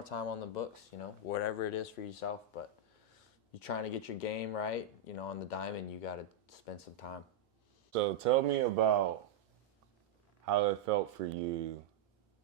more time on the books, whatever it is for yourself. But you're trying to get your game right, on the diamond, you got to spend some time. So tell me about how it felt for you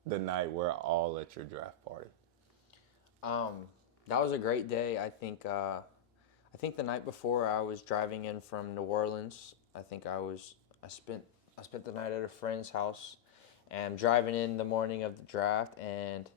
the night we're all at your draft party. That was a great day. I think the night before I was driving in from New Orleans. I spent the night at a friend's house, and I'm driving in the morning of the draft, and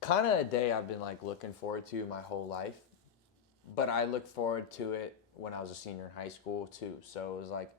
kind of a day I've been like looking forward to my whole life. But I looked forward to it when I was a senior in high school too. So it was like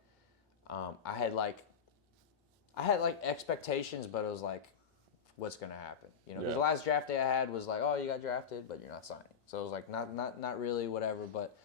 I had like expectations, but it was like, what's gonna happen? Because the last draft day I had was like, oh, you got drafted, but you're not signing. So it was like not really whatever. But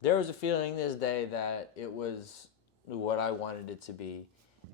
there was a feeling this day that it was what I wanted it to be,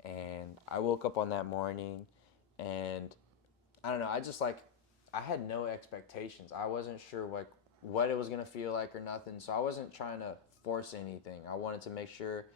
and I woke up on that morning, and I don't know. I had no expectations. I wasn't sure what it was gonna feel like or nothing. So I wasn't trying to force anything. I wanted to make sure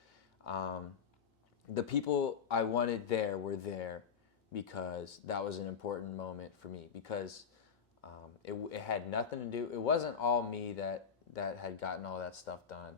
the people I wanted there were there, because that was an important moment for me, because it had nothing to do. It wasn't all me that had gotten all that stuff done.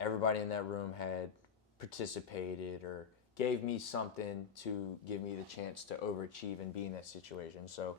Everybody in that room had participated or gave me something to give me the chance to overachieve and be in that situation. So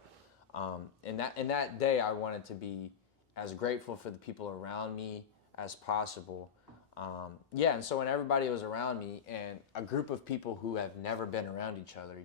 in that day, I wanted to be as grateful for the people around me as possible. And so when everybody was around me and a group of people who have never been around each other,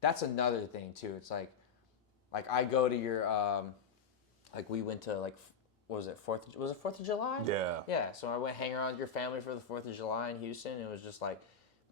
that's another thing too. It's like I go to your, we went to what was it, 4th of July? Yeah. Yeah, so I went hang around with your family for the 4th of July in Houston. And it was just like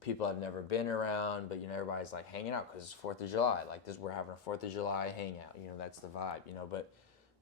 people I've never been around, but everybody's like hanging out because it's 4th of July. Like this, we're having a 4th of July hangout. That's the vibe. But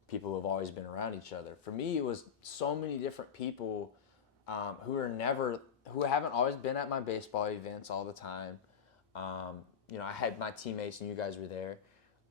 people who have always been around each other. For me, it was so many different people who haven't always been at my baseball events all the time. I had my teammates and you guys were there,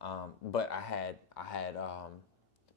but I had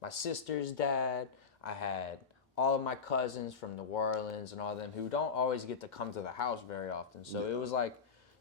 my sister's dad. I had all of my cousins from New Orleans and all of them who don't always get to come to the house very often. So it was like,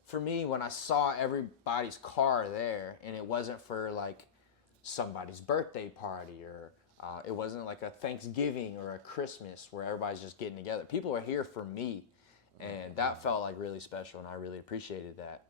for me, when I saw everybody's car there, and it wasn't for like somebody's birthday party, or it wasn't like a Thanksgiving or a Christmas where everybody's just getting together. People are here for me, and that felt like really special, and I really appreciated that.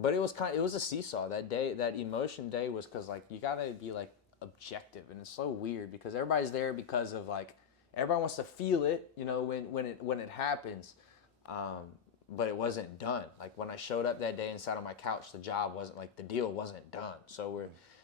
But it was a seesaw that day. That emotion day was because like you gotta be like objective, and it's so weird because everybody's there because of like everybody wants to feel it, when it happens. But it wasn't done. Like when I showed up that day and sat on my couch, the deal wasn't done. So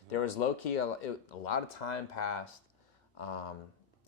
there was low key a lot of time passed.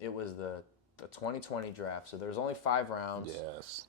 It was the 2020 draft, so there was only 5 rounds. Yes.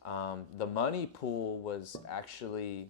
The money pool was actually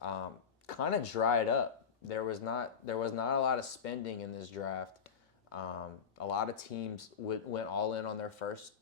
kind of dried up. There was not a lot of spending in this draft. A lot of teams went all in on their first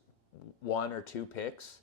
1 or 2 picks,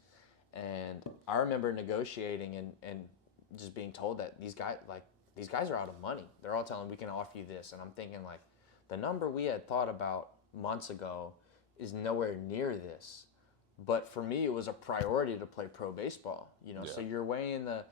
and I remember negotiating and just being told that these guys are out of money. They're all telling, we can offer you this, and I'm thinking like, the number we had thought about months ago is nowhere near this. But for me, it was a priority to play pro baseball. So you're weighing I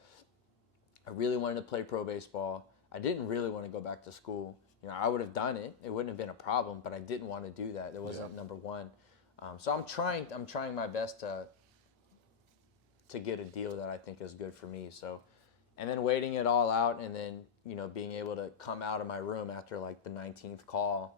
really wanted to play pro baseball. I didn't really want to go back to school. I would have done it. It wouldn't have been a problem, but I didn't want to do that. It wasn't number one. So I'm trying my best to get a deal that I think is good for me. So, and then waiting it all out, and then being able to come out of my room after like the 19th call,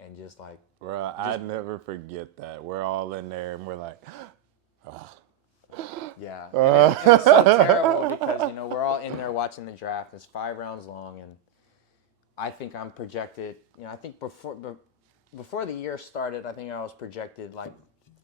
and just like, bro, I'd never forget that. We're all in there, and we're like, yeah. And it's so terrible because, we're all in there watching the draft. It's 5 rounds long, and I think I'm projected, I think before the year started, I think I was projected like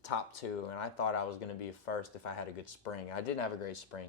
top 2, and I thought I was going to be first if I had a good spring. I didn't have a great spring.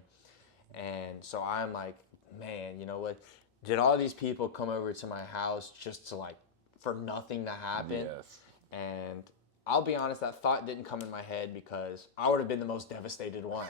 And so I'm like, man, what? Did all these people come over to my house just to like, for nothing to happen? Yes. And I'll be honest, that thought didn't come in my head because I would have been the most devastated one.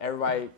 Everybody,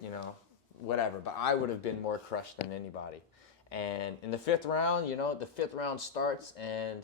whatever. But I would have been more crushed than anybody. And in the 5th round, the 5th round starts, and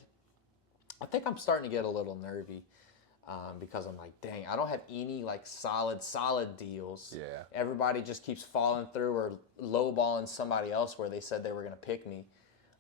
I think I'm starting to get a little nervy because I'm like, dang, I don't have any like solid deals. Yeah. Everybody just keeps falling through or lowballing somebody else where they said they were going to pick me.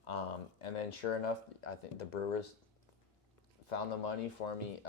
And then sure enough, I think the Brewers found the money for me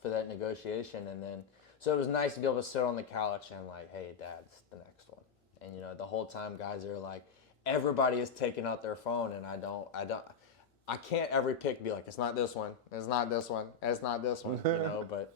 for that negotiation. And then, so it was nice to be able to sit on the couch and like, hey, Dad's the next one. And, you know, the whole time guys are like, everybody is taking out their phone, and I can't every pick be like, it's not this one, it's not this one, it's not this one, you know, but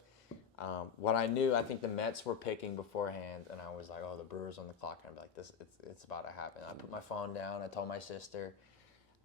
what I knew, I think the Mets were picking beforehand, and I was like, oh, the Brewers on the clock, and I'm like, it's about to happen. I put my phone down, I told my sister,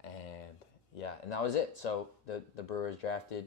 and yeah, and that was it. So the Brewers drafted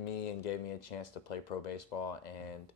me and gave me a chance to play pro baseball, and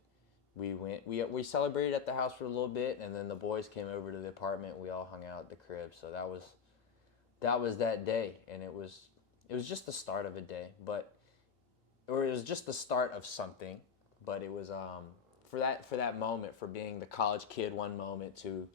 we celebrated at the house for a little bit, and then the boys came over to the apartment. We all hung out at the crib. So that was that day, and it was just the start of a day, or it was just the start of something. But it was for that moment, for being the college kid one moment to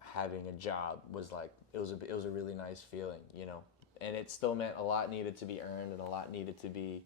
having a job, was like it was a really nice feeling, you know. And it still meant a lot needed to be earned and a lot needed to be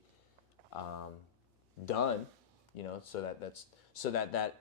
done, you know, so that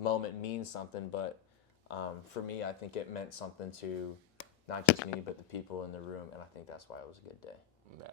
moment means something. But for me, I think it meant something to not just me, but the people in the room, and I think that's why it was a good day. Yeah,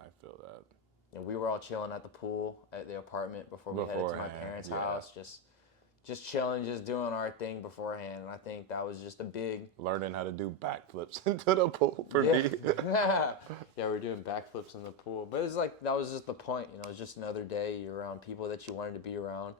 I feel that. You know, we were all chilling at the pool at the apartment before we headed to my parents' house, just chilling, just doing our thing beforehand, and I think that was just a big... Learning how to do backflips into the pool for me. Yeah, we're doing backflips in the pool, but it's like, that was just the point, you know, it's just another day, you're around people that you wanted to be around,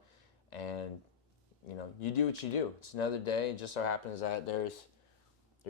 and, you know, you do what you do. It's another day, it just so happens that they're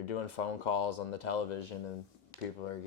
doing phone calls on the television, and people are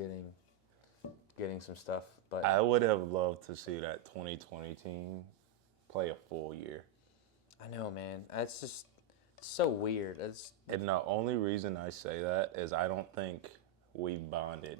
getting some stuff, but... I would have loved to see that 2020 team play a full year. I know, man. That's just so weird. And the only reason I say that is I don't think we bonded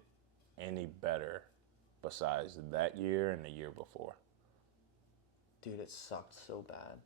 any better besides that year and the year before. Dude, it sucked so bad.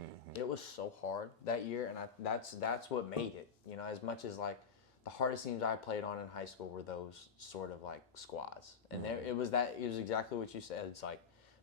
Mm-hmm. It was so hard that year, and that's what made it. You know, as much as like the hardest teams I played on in high school were those sort of like squads, and it was exactly what you said. It's like,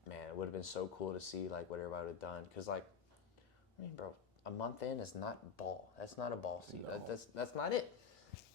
man, it would have been so cool to see like what everybody would have done, because like, I mean, bro, a month in is not ball. That's not a ball season. No. That's not it.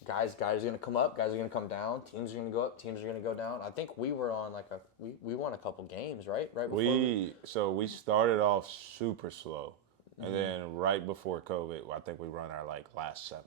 Guys are gonna come up. Guys are gonna come down. Teams are gonna go up. Teams are gonna go down. I think we were on like we won a couple games, right? Right before so we started off super slow, and then right before COVID, I think we run our like last 7.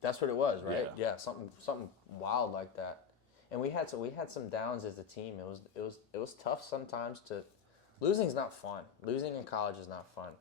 That's what it was, right? Yeah, something wild like that. And we had some downs as a team. It was tough sometimes to. Losing's not fun. Losing in college is not fun.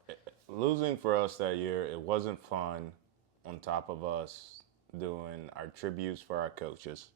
Losing for us that year, it wasn't fun. On top of us doing our tributes for our coaches,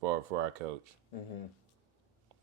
for our coach,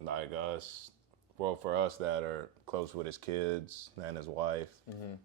like us, well, for us that are close with his kids and his wife.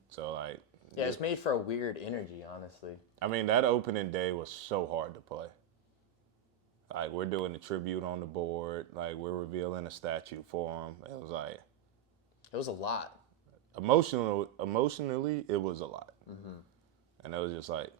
So like, yeah, it's made for a weird energy, honestly. I mean, that opening day was so hard to play. Like, we're doing the tribute on the board. Like, we're revealing a statue for him. It was like. It was a lot. Emotionally, it was a lot. And it was just like,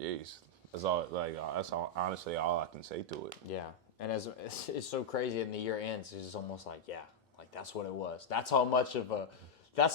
jeez. That's all. Like, that's honestly all I can say to it. Yeah. And it's so crazy, and the year ends, it's just almost like, yeah, like that's what it was. That's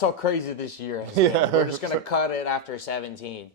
how crazy this year has been. We're just going to cut it after 17.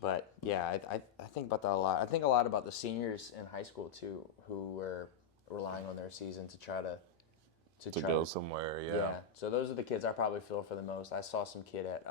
But yeah, I think about that a lot. I think a lot about the seniors in high school too, who were relying on their season to try to go somewhere. Yeah. So those are the kids I probably feel for the most. I saw some kid at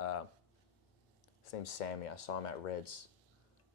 his name's Sammy. I saw him at Reds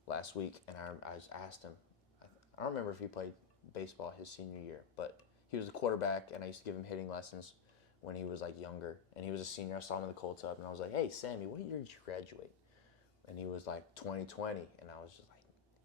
last week, and I asked him. I don't remember if he played baseball his senior year, but he was a quarterback, and I used to give him hitting lessons when he was like younger, and he was a senior. I saw him in the cold tub, and I was like, "Hey, Sammy, what year did you graduate?" And he was like 2020, and I was just like,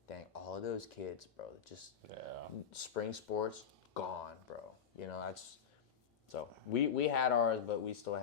"Dang, all of those kids, bro, just spring sports gone, bro." You know, that's. So we had ours, but we still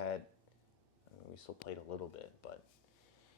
played a little bit, but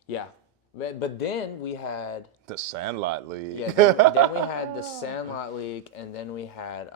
yeah. But then we had the Sandlot League. Yeah, then we had the Sandlot League, and then we had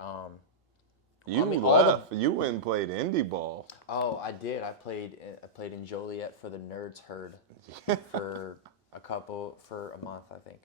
You left. You went and played indie ball. Oh, I did. I played in Joliet for the Nerds Herd for a month, I think.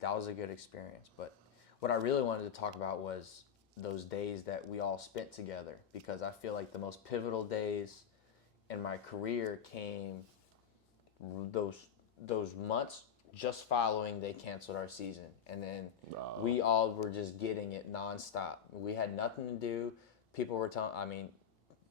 That was a good experience. But what I really wanted to talk about was those days that we all spent together, because I feel like the most pivotal days in my career came those months just following, they canceled our season. And then we all were just getting it nonstop. We had nothing to do. People were telling, I mean,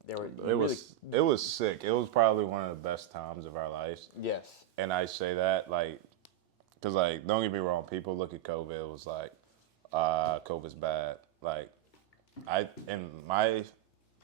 they were. It was sick. It was probably one of the best times of our lives. Yes. And I say that, like, because, like, don't get me wrong, people look at COVID, it was like, COVID's bad. Like,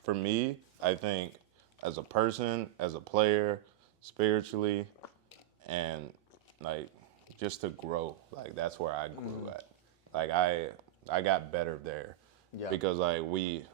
for me, I think as a person, as a player, spiritually, and, like, just to grow, like, that's where I grew at. Like, I got better there. Yeah. Because, like, we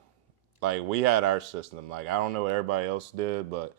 had our system. Like, I don't know what everybody else did, but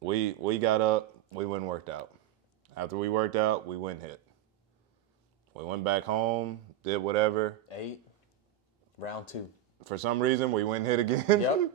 we got up, we went and worked out. After we worked out, we went and hit. We went back home, did whatever. Ate. Round 2. For some reason, we went and hit again. Yep.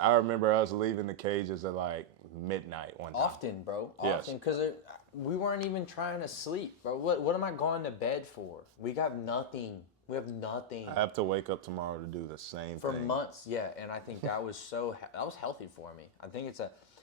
I remember us leaving the cages at like midnight one time. Often, bro. Often. Because we weren't even trying to sleep, bro. What am I going to bed for? We got nothing. We have nothing. I have to wake up tomorrow to do the same thing. For months, yeah. And I think that was that was healthy for me. I think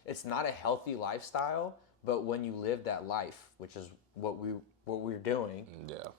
it's not a healthy lifestyle, but when you live that life, which is what we're doing. Yeah.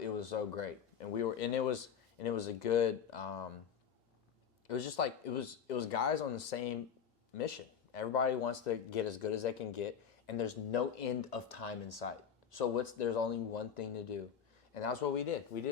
It was so great. And it was a good it was just like it was guys on the same mission. Everybody wants to get as good as they can get, and there's no end of time in sight. So there's only one thing to do. And that's what we did. We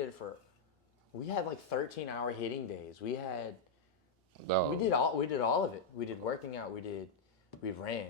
had like 13-hour hitting days. We did all of it. We did working out, we ran,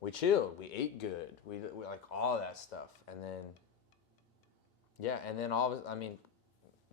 we chilled, we ate good. We like all of that stuff. And then all of it, I mean,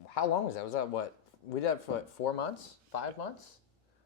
how long was that? Was that what? We did that for 4 months? 5 months?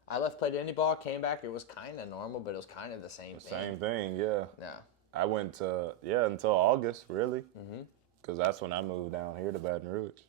I left, played any ball, came back. It was kind of normal, but it was kind of the same thing. Same thing, yeah. Yeah. I went to, until August, really. Mm-hmm. Because that's when I moved down here to Baton Rouge.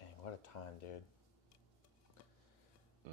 Dang, what a time, dude.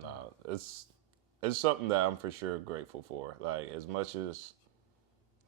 No, it's something that I'm for sure grateful for. Like, as much as,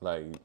like,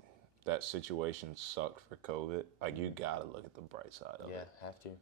that situation sucked for COVID, like, you gotta look at the bright side of it. Yeah, have to.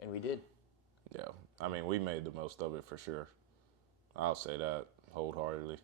And we did. Yeah. I mean, we made the most of it for sure. I'll say that wholeheartedly.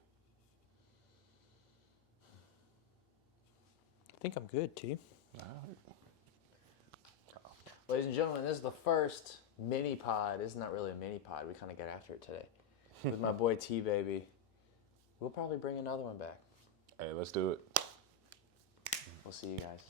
I think I'm good, T. All right. Ladies and gentlemen, this is the first Minipod. It's not really a Minipod. We kind of got after it today. With my boy T, baby. We'll probably bring another one back. Hey, let's do it. We'll see you guys.